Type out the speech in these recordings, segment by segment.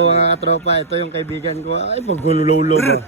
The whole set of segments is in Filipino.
Mga katropa, ito yung kaibigan ko. Ay, pagululolo ba?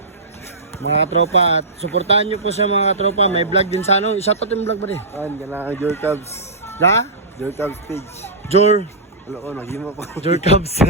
Mga katropa, at suportahan nyo po siya mga katropa. May vlog din sa ano. Shoutout yung vlog ba rin? Kailangan Joy Cubs. Ha? Joy Cubs page. Jor. Wala ko, nag-ima pa. Jor Cubs.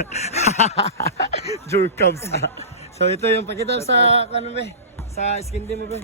Jor Cubs. So ito yung pakita sa ano ba? Sa skin din mo ba?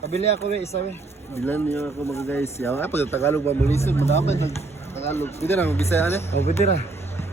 Pabili ako ba isa ba? Bilan niyo ako mga guys. Yaw, pag Tagalog ba mulisod, madamay sa Tagalog. Pwede na, mag-Bisaya na. Oh, pwede ra.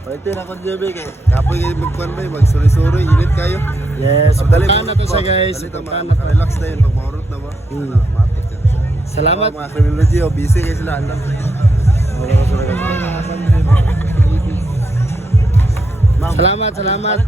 Pwede na ako dyan ba kay kapoy kayo magkuhan ba, magsuri-suri, init kayo. Yes, supportahan na to siya guys. Supportahan na to. Relax na yun, pag maurot na ba? Matik yan. Salamat. Mga criminology, busy kayo sila, alam. Salamat.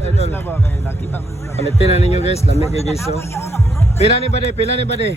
Idol. Sila ba kayo nakita mo sila? Palitin na ninyo guys. Lamig kay guys. So. Pila ni bade? Pila ni bade?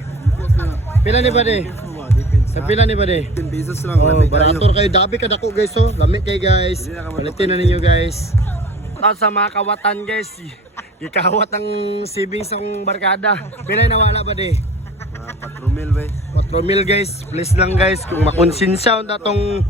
Sa pila ni bade? 10 pesos lang. Oh, lamig kayo. barator kayo. Dabi ka dako guys. So. Lamig kay guys. Palitin na ninyo guys. Tapos sa mga kawatan guys. Ikawat ang savings akong barkada. Pila nawala bade? Mga 4 mil ba? 4 mil guys. Please lang guys. Kung makonsensya datong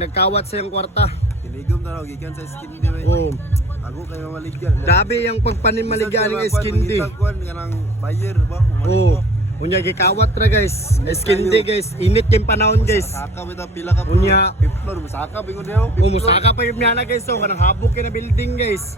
nagkawat sa yung kwarta. Kinigom na raw, gikan sa skin di ba? Oh. Ako kayo maligyan. Dabi yung pagpanimaligan ng skin di. Kuan kanang buyer ba? Oh. Unya gikawat ra guys. Skin di guys. Init yung panahon guys. Saka bitaw pila ka bro. Unya. 5 floor masaka bingon daw. Oh, musaka pa yung miyana guys. So, kanang habok yun na building guys.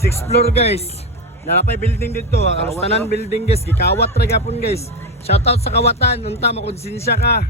6th floor guys. Narapay building dito. Karos tanan building guys. Gikawat ra gapon guys. Shoutout sa kawatan. Unta makonsensya ka.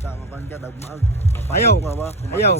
Sa mapan ka dagmaag. Ayaw. Ayaw.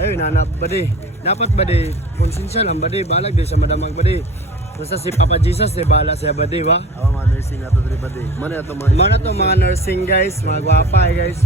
Ayaw, nanap ba di? Dapat ba di? Konsensya lang ba di? Balag di sa madamag ba di? Basta si Papa Jesus di bala siya ba di ba? Awa mga nursing ato diri pa di. Mana ato mga Mana to mga nursing guys, mga gwapa guys.